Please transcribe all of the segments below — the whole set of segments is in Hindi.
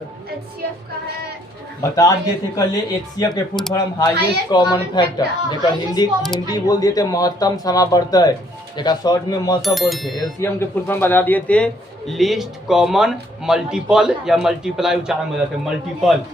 HCF का है बता दिए थे कल HCF के full form highest common factor, जेकर हिंदी बोल दिए थे महत्तम समावर्तय, जेका शॉर्ट में मौसा बोलते। एलसीएम के फुल फॉर्म बता दिए थे लीस्ट कॉमन मल्टीपल या मल्टीप्लाई उच्चारण में जाते मल्टीपल,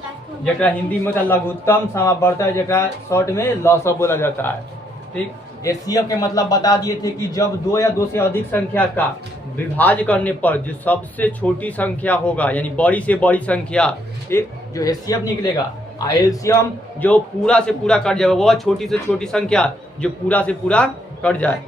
जेकरा हिंदी में होता लघुत्तम समावर्तय, जेकरा शॉर्ट में लॉसा बोला जाता है। ठीक, एचसीएफ के मतलब बता दिए थे कि जब दो या दो से अधिक संख्या का विभाज्य करने पर जो सबसे छोटी संख्या होगा, यानी बड़ी से बड़ी संख्या, ठीक, जो एचसीएफ निकलेगा। एलसीएम जो पूरा से पूरा कट जाएगा, वह छोटी से छोटी संख्या जो पूरा से पूरा कट जाए।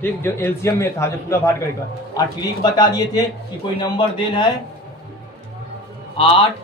ठीक, जो एलसीएम में था, जो पूरा भाग करेगा। और ट्रिक बता दिए थे कि कोई नंबर देन है 8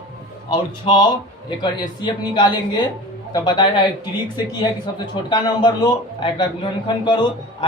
और 6, एक एचसीएफ निकालेंगे तब बताया ट्रिक से की है कि सबसे छोटका नंबर लो, एक गुणनखंड करो,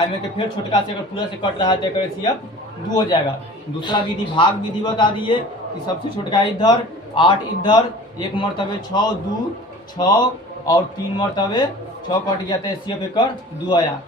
में के फिर छोटका से अगर पूरा से कट रहा है तो एचसीएफ 2 हो जाएगा। दूसरा विधि भाग विधि बता दिए कि सबसे छोटका इधर, 8 इधर, एक मरतबे 6, 2 6 और 3 मरतबे 6 कट गया तो एचसीएफ एक 2 आया।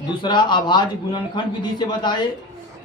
दूसरा अभाज्य गुणनखंड विधि से बताए,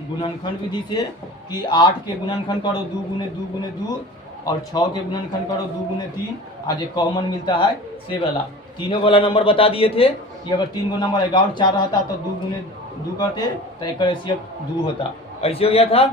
गुणनखंड विधि से कि 8 के गुणनखंड करो 2 गुने 2 गुने 2 और 6 के गुणनखंड करो 2 गुने 3, आज एक कॉमन मिलता है से वाला। तीनों वाला नंबर बता दिए थे कि अगर 3 गो नंबर 11 और 4 रहता तो 2 गुने 2 करते तो एक एचसीएफ 2 होता, ऐसे हो गया था।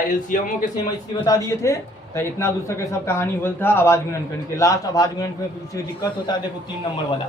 एलसीएमओ के सेम ऐसे बता दिए थे। तो इतना दूसरा के सब कहानी बोल था आवाज गुणनखंड के। लास्ट आवाज गुणनखंड में कुछ दिक्कत होता है, देखो 3 नंबर वाला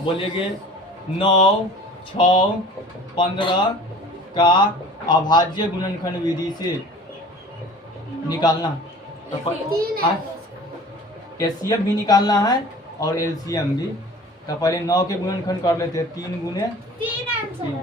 बोलेंगे 9, 6, 15 का अभाज्य गुणनखंड विधि से निकालना। तो एचसीएफ भी निकालना है और एलसीएम भी। तो पहले 9 के गुणनखंड कर लेते हैं 3 गुने 3,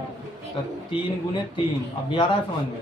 तो 3 गुने 3 अब भी आ रहा है समझ में।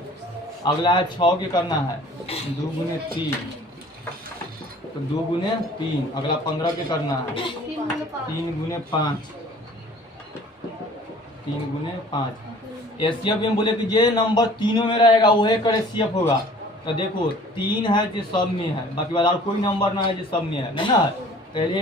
अगला है 6 के करना है 2 गुने 3, तो 2 गुने 3। अगला 15 के करना है 3 गुने 5, 3 गुने 5। एचसीएफ में बोले कि जे नंबर तीनों में रहेगा वही कर एचसीएफ होगा। तो देखो 3 है जो सब में है, बाकी वाला कोई नंबर ना है जो सब में है ना। पहले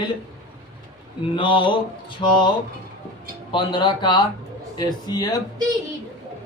9, 6, 15 का एचसीएफ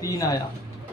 3 आया।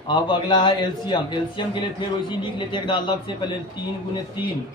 अब अगला है एलसीएम। एलसीएम के लिए फिर वैसे लिख लेते हैं अलग से, पहले 3 गुने 3,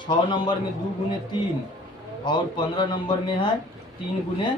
6 नंबर में 2 गुने 3 और 15 नंबर में है 3 गुने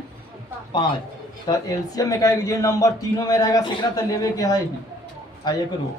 5। तो एलसीएम में कहेगा जो नंबर तीनों में रहेगा सेकरा तो लेवे के है ही आइए करो।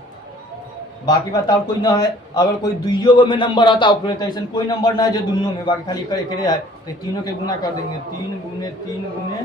बाकी बताओ कोई ना है, अगर कोई दुइयों गो में नंबर आता है तो ऐसा कोई नंबर ना है जो दोनों में, बाकी खाली करे करे है तो तीनों के गुना कर देंगे 3 गुने 3 गुने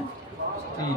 3।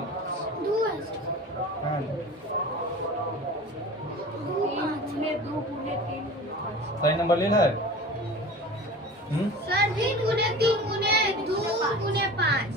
सही नंबर लेना है। सर 3 गुने 3 गुने 2 गुने 5।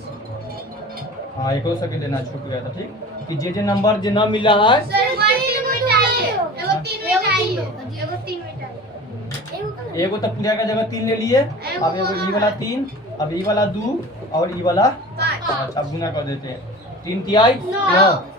हाँ एक सेकंड लेना छूट गया था। ठीक, कि जे नंबर जो न मिला है सर वही में चाहिए, एगो 3 में चाहिए, एगो 3 में चाहिए। एगो तो पूरा का जगह 3 ले लिए, अब एगो ई वाला 3, अब ई वाला 2 और ई वाला 5। अब गुना कर देते हैं 3 तिहाई 9,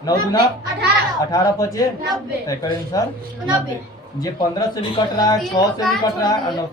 9 गुना 18 पचे 90। करें आंसर 90। जे 15 से भी कट रहा है, 6 से भी कट रहा है और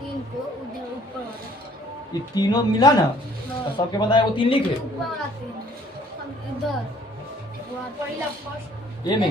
3 को ऊपर ये तीनों मिला ना तो सबके बताया वो 3 लिखे ये में ई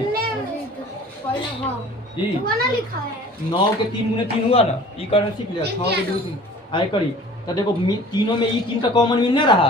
9 के 3 गुने 3 हुआ ना, ई करना सीख लिया। 6 के 2 3 आए करी तो देखो तीनों में ई 3 का कॉमन मिलने रहा,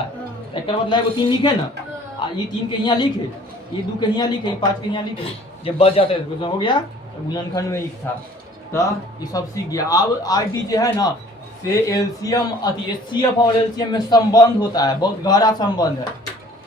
एक मतलब वो 3 लिखे ना, ये 3 के यहाँ लिखे, ये 2 के यहाँ लिखे, 5 के यहाँ लिखे, जब बच जाते तो हो गया गुणनखंड में 1 था। तो ये सब सीख गया। अब आईडी जो है ना से एलसीएम एचसीएफ और एलसीएम में संबंध होता है, बहुत गहरा संबंध है।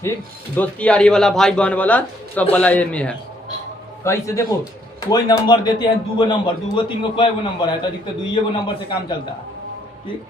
ठीक, दोस्ती यारी वाला भाई बहन वाला सब वाला ये में है। कैसे देखो कोई नंबर देते हैं 2 गो नंबर, 2 गो 3 गो कोई गो नंबर है तो अधिकतर 2 गो नंबर से काम चलता है। ठीक,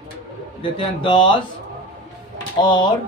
देते हैं 10 और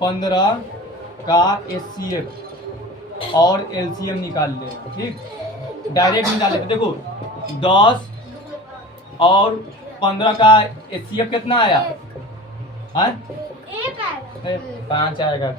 15 का एचसीएफ और एलसीएम निकाल ले। ठीक, डायरेक्ट निकाल ले। देखो 10 और 15 का एचसीएफ कितना आया है? 5 आएगा।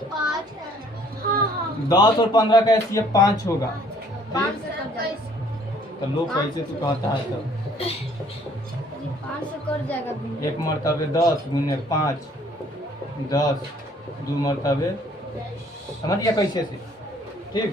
10 और 15 का एचसीएफ 5 होगा। तो लोग कैसे तू कहता है तो 5 से कट जाएगा। एक मरतबे 10 गुने 5 10, 2 मरतबे समझ गया कैसे से। ठीक,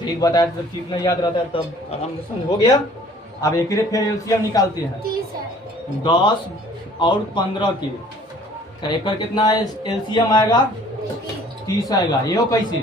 ठीक बताया तो ठीक नहीं याद रहता है तब आराम से समझ हो गया। अब एक फिर एलसीएम निकालते हैं 30 है। 10 और 15 के, तो एक कितना है एलसीएम आएगा 30 आएगा। ये हो कैसे,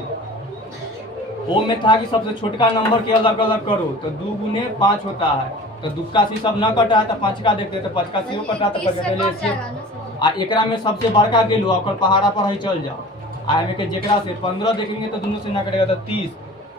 वो में था कि सबसे छोटका नंबर के अलग अलग करो, तो 2 गुने 5 होता है, तो दुक्का सी सब न कटा है तो 5 का देखते, तो 5 का सी कटा तो 5 का एकरा में सबसे बड़का के लो और पहाड़ा पर ही चल जाओ। आ में के जेकरा से 15 देखेंगे तो दोनों से ना कटेगा, तो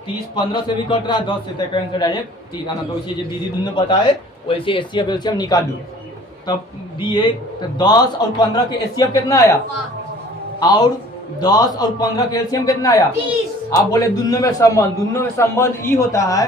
30 15 से भी कट रहा है, 10 से तक आंसर डायरेक्ट 30 आना। तो वैसे जो दीदी दोनों बताए वैसे एचसीएफ एलसीएम निकालू, तब दिए तो 10 और 15 के एचसीएफ कितना आया, और 10 और 15 के एलसीएम कितना आया 30। आप बोले दोनों में संबंध ई होता है,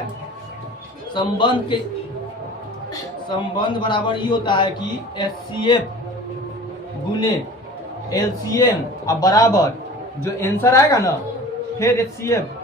संबंध बराबर ई होता है कि एचसीएफ गुने एलसीएम अब बराबर जो आंसर आएगा ना फिर एचसीएफ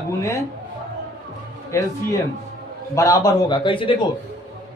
गुने एलसीएम बराबर होगा। कैसे देखो,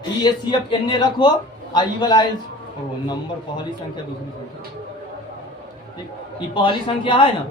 ई एचसीएफ एन रखो और ई वाला नंबर पहली संख्या दूसरी संख्या, ठीक, ये पहली संख्या है ना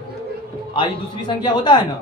और ये दूसरी संख्या होता है ना,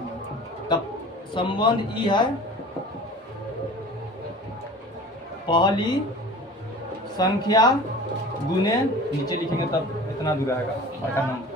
तब संबंध ई है पहली संख्या गुने, नीचे लिखेंगे तब इतना दूर आएगा बड़का नंबर,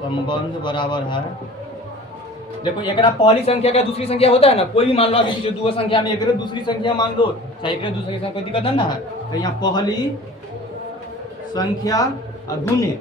संबंध बराबर है। देखो एक पहली संख्या का दूसरी संख्या होता है ना, कोई भी मान लो किसी दो संख्या में एक दूसरी संख्या मान लो, चाहे एक दूसरी संख्या कोई दिक्कत ना है, तो यहाँ पहली संख्या गुने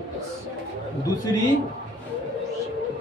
दूसरी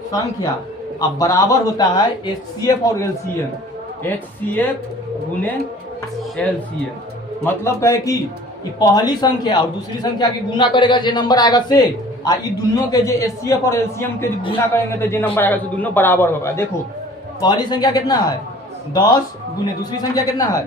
संख्या अब बराबर होता है एचसीएफ और एलसीएम, एचसीएफ गुने एलसीएम। मतलब है कि पहली संख्या और दूसरी संख्या की गुना करेगा जो नंबर आएगा से, आ ये दोनों के जो एचसीएफ और एलसीएम के गुना करेंगे तो जो नंबर आएगा से दोनों बराबर होगा। देखो पहली संख्या कितना है 10 गुने दूसरी संख्या कितना है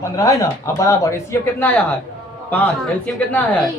15 है ना, अब बराबर एचसीएफ कितना आया है 5, एलसीएम कितना है,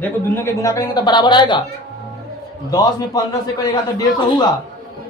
देखो दोनों के गुना करेंगे तो बराबर आएगा। 10 में 15 से करेगा तो 150 होगा,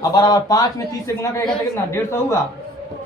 अब बराबर 5 में 30 से गुना करेगा तो कितना 150 होगा।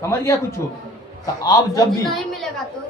समझ गया कुछ, तो आप जब भी नहीं मिलेगा तो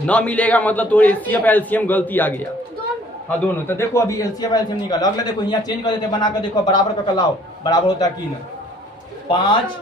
ना मिलेगा मतलब तो एचसीएफ एलसीएम गलती आ गया। हाँ दोनों, तो देखो अभी एलसीएम एलसीएम निकालो, अगला देखो यहाँ चेंज कर देते बना कर, देखो बराबर का कलाओ बराबर होता है कि ना 5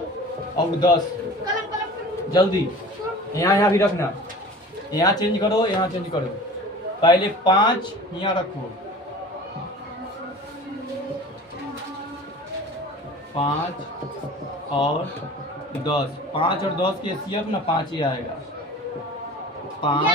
और 10, जल्दी यहाँ भी रखना, यहाँ चेंज करो यहाँ चेंज करो, पहले 5 यहाँ रखो, 5 और 10, 5 और 10 के एचसीएफ ना 5 ही आएगा, 5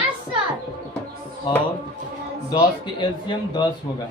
और 10 के एलसीएम 10 होगा।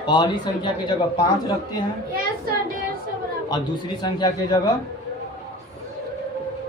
पहली संख्या की जगह 5 रखते हैं और दूसरी संख्या की जगह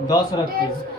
10 रखते हैं।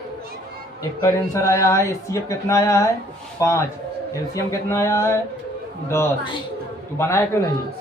एक का आंसर आया है एचसीएफ कितना आया है 5, एलसीएम कितना आया है 10। तो बनाया क्यों नहीं सर?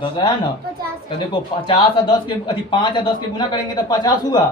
दस है ना, तो देखो 50 और 10 के 5 और 10 के गुना करेंगे तो 50 हुआ,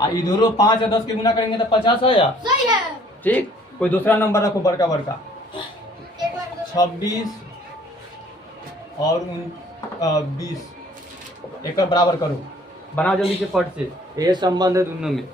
और इधरों 5 और 10 के गुना करेंगे तो 50 आया। सही है। ठीक, कोई दूसरा नंबर रखो बड़का बड़का, 26 और 20 एक का बराबर करो, बनाओ जल्दी से फट से, ये संबंध है दोनों में।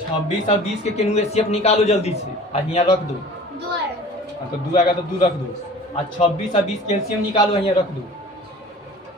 26 और 20 के केनू एचसीएफ निकालो जल्दी से और यहाँ रख दो, 2 है तो 2 आएगा तो 2 रख दो, और 26 और 20 कैल्शियम निकालो यहाँ रख दो,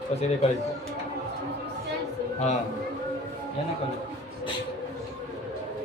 तो सीधे करे हाँ ये ना करो,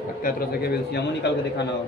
लगता है तरह से कैल्शियम निकाल के दिखाना हो।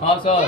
हाँ सर,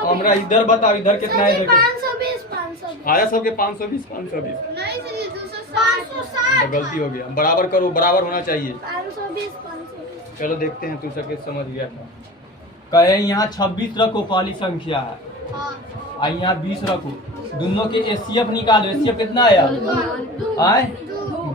हमरा इधर बताओ इधर कितना है, 520 आया सबके 520 520 नहीं सर, 260 गलती हो गया, बराबर करो, बराबर होना चाहिए। 520 चलो देखते हैं तू सबके समझ गया था। कहे यहाँ 26 रखो पहली संख्या है, और यहाँ 20 रखो, दोनों के एचसीएफ निकालो, एचसीएफ कितना आया आए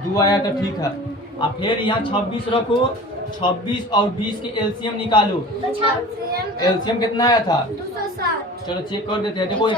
2 आया तो ठीक है, और फिर यहाँ 26 रखो, 26 और 20 के एलसीएम निकालो, एलसीएम कितना आया था 260। चलो चेक कर देते हैं। देखो एक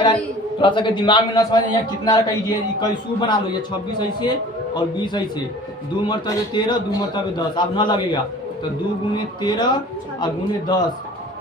थोड़ा सा के दिमाग में ना समझ यहाँ कितना कीजिए, कैसू बना लो, ये 26 ऐसे और 20 ऐसे, 2 मरतबे 13 2 मरतबे 10, अब ना लगेगा तो 2 गुने 13 और गुने 10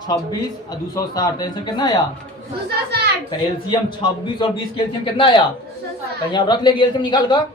26 और 260, आंसर कितना आया 260। तो एलसीएम 26 और 20 के एलसीएम कितना आया, तो यहाँ रख लेगी एलसीएम निकाल कर,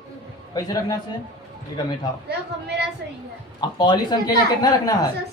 कैसे रखना से ठीक है मीठा। देखो मेरा सही है। अब पहली संख्या यहाँ कितना रखना है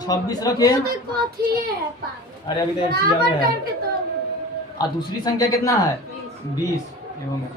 26 रखे। अरे अभी तो एलसीएम में है। और दूसरी संख्या कितना है 20 में।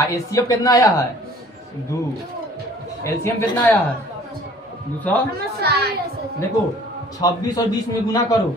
एचसीएफ कितना आया है 2। एलसीएम कितना आया है 200। देखो 26 और 20 में गुना करो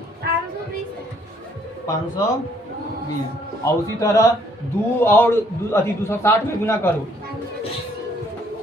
520 और उसी तरह 2 और 260 में गुना करो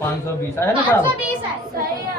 520 आया ना बराबर।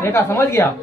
देखा समझ गया।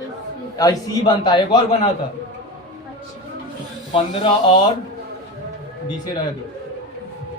ऐसी ही बनता है। एक और बना था 15 और 20 रह गए।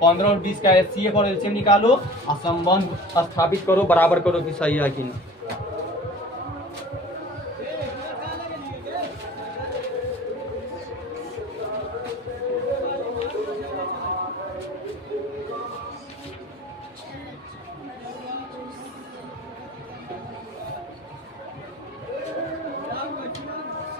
15 और 20 का एचसीएफ और एलसीएम निकालो और संबंध स्थापित करो, बराबर करो कि सही है कि नहीं।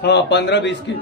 हाँ 15 20 की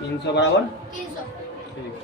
300 बराबर ठीक।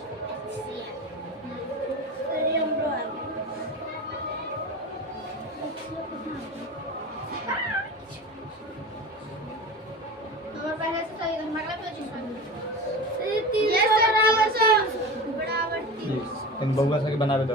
इन बउआ से बनावे दो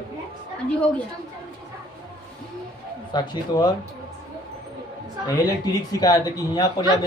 जी हो गया। साक्षी तो और पहले ट्रिक सिखाया था कि यहाँ पर जब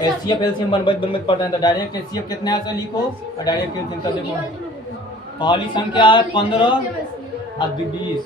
एचसीएफ एलसीएम बनबत पड़ता है तो डायरेक्ट एचसीएफ कितना है लिखो और डायरेक्ट एलसीएम का देखो। पहली संख्या है 15 और 20।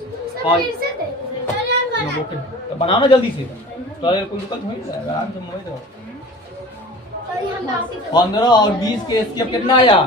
तो बनाओ ना जल्दी से तो कोई दिक्कत हो जाएगा आराम से मोड़ दो। 15 और 20 के एचसीएफ कितना आया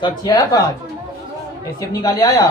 साक्षी आया 5 एचसीएफ निकाले आया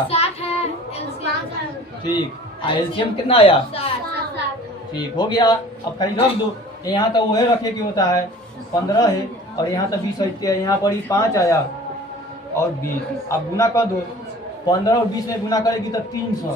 ठीक। एलसीएम कितना आया ठीक हो गया। अब खाली रख दो। यहाँ तो वही रखे की होता है 15 है और यहाँ तो 20 है। यहाँ पर 5 आया और 20 अब गुना कर दो। 15 और 20 में गुना करेगी तो 300।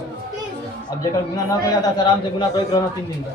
अब जब गुना ना कर जाता आराम से गुना करके रहना 3 दिन का।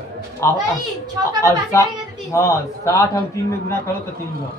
हाँ 60 और 3 में गुना करो तो 300।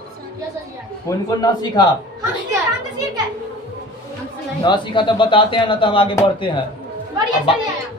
कौन कौन ना सीखा ना सीखा तो बताते हैं ना तो हम आगे बढ़ते हैं।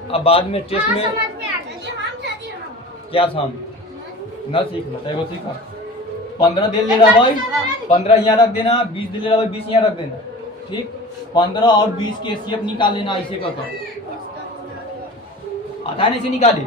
अब बाद में टेस्ट में क्या हम न सीख बताएगा सीखा। 15 दे ले रहा भाई 15 यहाँ रख देना 20 दे ले रहा भाई 20 यहाँ रख देना ठीक। 15 और 20 के एचसीएफ निकाल लेना ऐसे कर आता है ना इसे निकाले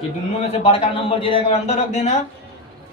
कि दोनों में से बड़का नंबर जो जाएगा अंदर रख देना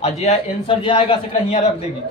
और जो आंसर जो आएगा से यहाँ रख देगी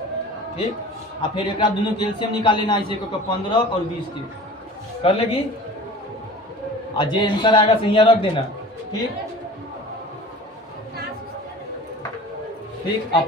ठीक। और फिर एक दोनों के एलसीएम निकाल लेना ऐसे कर 15 और 20 की कर लेगी और जो आंसर आएगा से यहाँ रख देना ठीक ठीक। अब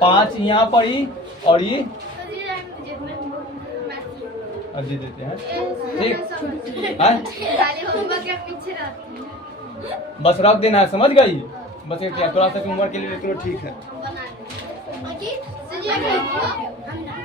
5 यहाँ पर ही और ये अब दे देते हैं ठीक बस रख देना है समझ गई। बस क्या थोड़ा सा उम्र के लिए तो ठीक है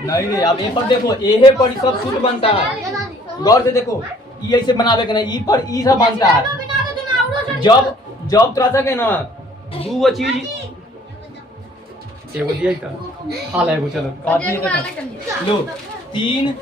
नहीं रे। अब ए पर देखो ए पर सब शुद्ध बनता है गौर से देखो ये ऐसे बनावे के नहीं ई पर ई सब बनता है। जब जब तरह के ना दो चीज एगो दिए हाल है चलो लो 3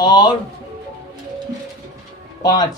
और 5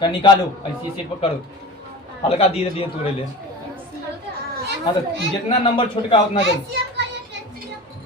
का निकालो ऐसे सेट पर करो हल्का धीरे धीरे तोड़े ले। हाँ तो जितना नंबर छोटका उतना जल्दी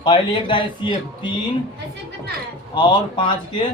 पहले एक एचसीएफ 3 और 5 के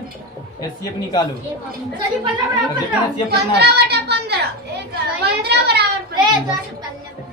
एचसीएफ निकालो। देखना एचसीएफ कितना है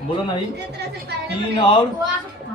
बोलो नहीं 3 और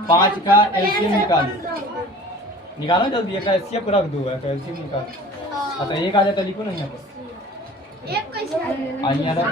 5 का एलसीएम निकालो निकालो जल्दी। एक एचसीएफ रख दो एलसीएम निकालो। अच्छा एक आ जाता लिखो ना यहाँ पर यहाँ रख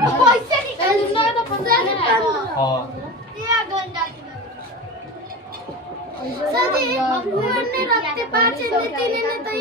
हाँ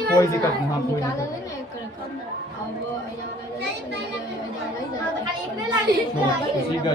कोई दिक्कत नहीं। हाँ कोई ठीक है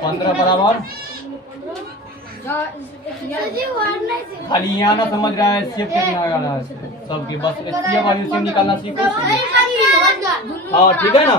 15 बराबर खाली यहाँ ना समझ रहा है एचसीएफ कितना वाला है सबके बस एचसीएफ और एलसीएम निकालना सीखो। हाँ ठीक है ना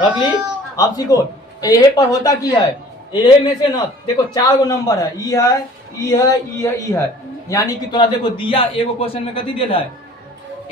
रख ली। अब सीखो ए पर होता की है ए में से ना देखो 4 गो नंबर है ई है ई है, ई है, ई है, यानी कि तोरा देखो दिया एगो क्वेश्चन में कथी देला है,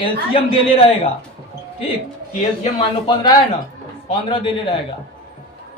एलसीएम देले रहेगा, ठीक, कि एलसीएम मान लो 15 है ना, 15 देले रहेगा,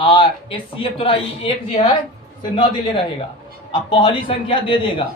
और एचसीएफ तोरा ई एक जो है से 9 देले रहेगा, अब पहली संख्या दे देगा,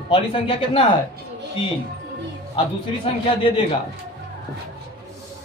पहली संख्या कितना है 3, और दूसरी संख्या दे देगा,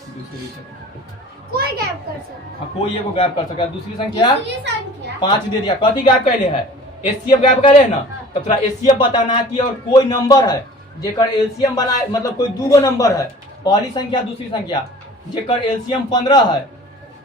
दूसरी संख्या कोई गैप कर सकता हाँ कोई एगो गैप कर सकता है, दूसरी संख्या दूसरी संख्या 5 दे दिया, कथी गैप कैले है, एचसीएफ गैप कैले है ना, तो तोरा एचसीएफ बताना है कि और कोई नंबर है जेकर एलसीएम बना, मतलब कोई दूगो नंबर है, पहली संख्या दूसरी संख्या जेकर एलसीएम 15 है,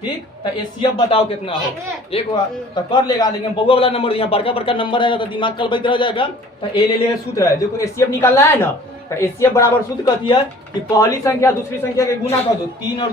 ठीक, तो एचसीएफ बताओ कितना हो, एक तो कर लेगा, लेकिन बउआ वाला नंबर यहाँ बड़का बड़का नंबर रहेगा तो दिमाग कलबैत रह जाएगा, तो ए ले ले सूत्र है, देखो एचसीएफ निकालना है ना, तो एचसीएफ बराबर सूत्र कथी है कि पहली संख्या दूसरी संख्या के गुना कर दो, 3 और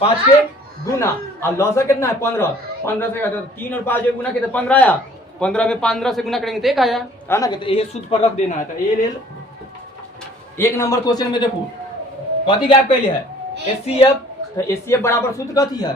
5 के गुना, और लॉसर कितना है 15, 15 से 3 और 5 के गुना के तो 15 आया, 15 में 15 से गुना करेंगे तो 1 आया, है ना, तो ये सूत्र पर रख देना है, तो ए ले एक नंबर क्वेश्चन में देखो कथी गैप पहले है एचसीएफ, तो एचसीएफ बराबर सूत्र कथी है,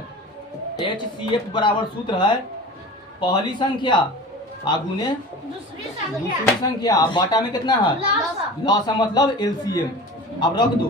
एचसीएफ बराबर सूत्र है पहली संख्या आगुने दूसरी संख्या, अब बाटा में कितना है लॉसा मतलब एलसीएम, अब रख दो,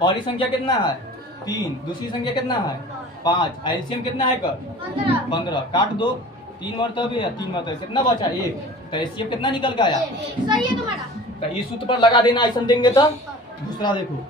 पहली संख्या कितना है 3, दूसरी संख्या कितना है 5, एलसीएम कितना है कर 15, काट दो 3 मरतबे या 3 मरतबे कितना बचा 1, तो एचसीएफ कितना निकल गया, सही है तुम्हारा, तो इस सूत्र पर लगा देना, ऐसा देंगे तो दूसरा देखो,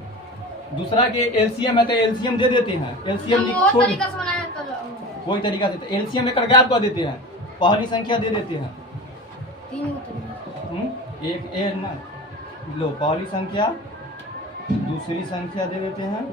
दूसरा के एलसीएम है तो एलसीएम दे देते हैं, एलसीएम छोड़ कोई तरीका से, तो एलसीएम एक गैप कर देते हैं, पहली संख्या दे देते हैं, एक ए ना लो, पहली संख्या दूसरी संख्या दे देते हैं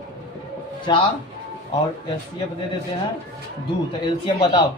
4 और एचसीएफ दे देते हैं 2, तो एलसीएम बताओ,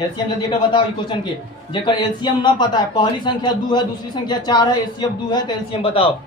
एलसीएम देकर बताओ ये क्वेश्चन के, जेकर एलसीएम ना पता है, पहली संख्या 2 है दूसरी संख्या 4 है, एचसीएफ 2 है, तो एलसीएम बताओ,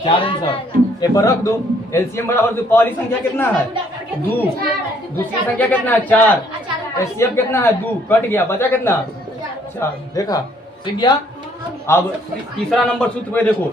4 आंसर एक पर रख दो, एलसीएम बराबर से पहली संख्या कितना है 2, दूसरी संख्या कितना है 4, एचसीएफ कितना है 2, कट गया, बचा कितना 4, देखा सीख गया। अब तीसरा नंबर सूत्र पे देखो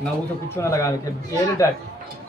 ना, वो तो कुछ ना लगा रखे,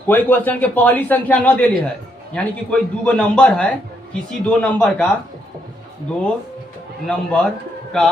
कोई क्वेश्चन के पहली संख्या न देली है, यानी कि कोई दो नंबर है, किसी दो नंबर का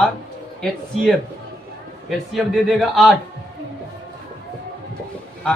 एचसीएफ दे देगा 8,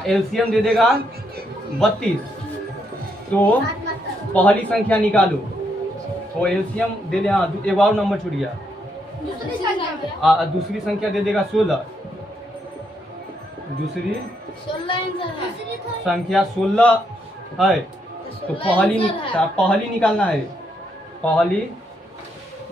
एलसीएम दे देगा 32, तो पहली संख्या निकालो, तो एलसीएम दे दे, हाँ एक और नंबर छूट गया, दूसरी संख्या दे देगा 16, दूसरी संख्या 16 है, तो पहली निकालना है, पहली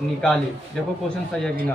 निकाले, देखो क्वेश्चन सही है कि ना,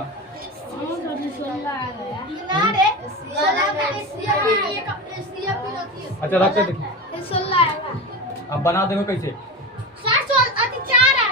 अच्छा रखते देखिए, अब बना देंगे कैसे,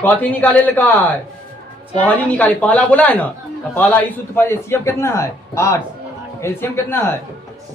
कथी निकाले लगा है, पहली निकाले, पहला बोला है ना, तो पहला इस सूत्र पर एचसीएफ कितना है 8, एलसीएम कितना है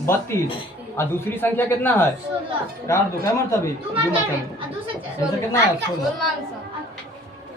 32, और दूसरी संख्या कितना है, काट दो क्या मरतबे, आंसर कितना है 16,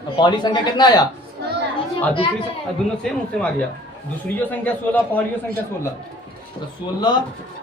तो पहली संख्या कितना आया, और दूसरी दोनों सेम आ गया, दूसरी संख्या 16 पहली संख्या 16, तो 16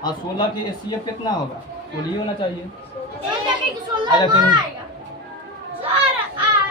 और 16 के एचसीएफ कितना होगा, बोलिए होना चाहिए,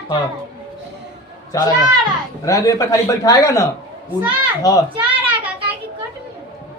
हाँ 4 रह दो, पर खाली बैठाएगा ना,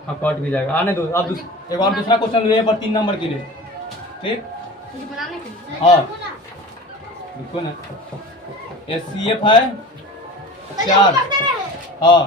हाँ कट भी जाएगा, आने दो। अब एक और दूसरा क्वेश्चन ले पर 3 नंबर के लिए, ठीक, हाँ देखो ना, एचसीएफ है 4, हाँ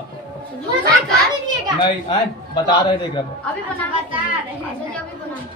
नहीं आए बता रहे देख रहा,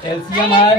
एलसीएम है,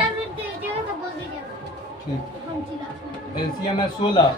एलसीएम है 16,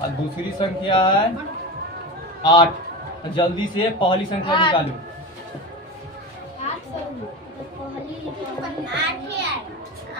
और दूसरी संख्या है 8, जल्दी से पहली संख्या निकालो,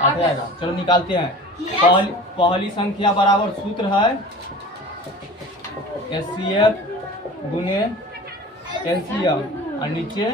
8 आएगा, चलो निकालते हैं, पहली संख्या बराबर सूत्र है एचसीएफ गुने एलसीएम, और नीचे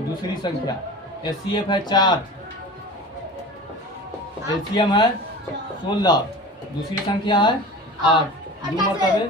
दूसरी संख्या, एचसीएफ है 4, एलसीएम है 16, दूसरी संख्या है 8, 2 मरतबे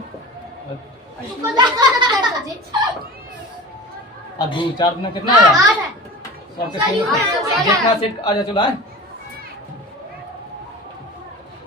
और 2 4 में कितना है? 8 है। सबके सही सेम है। जितना सेट आ जा चला है।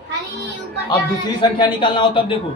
खाली ऊपर अब दूसरी संख्या निकालना हो तब देखो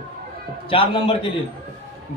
4 नंबर के लिए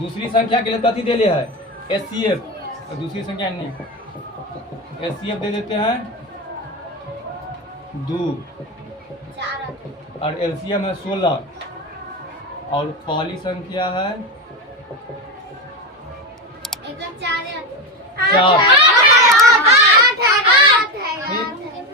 दूसरी संख्या के लिए कथी दे है HCF, और दूसरी संख्या नहीं HCF दे देते हैं 2 4 और LCM है 16 और पहली संख्या है 4 है। 4। 8 है।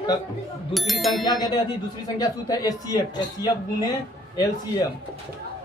तब दूसरी संख्या कहते हैं दूसरी संख्या सूत्र है HCF गुने LCM।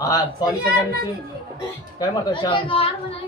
पहली संख्या में क्या मतलब 4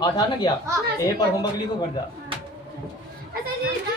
8 ना क्या? यही पर होमवर्क लिखो घर जा।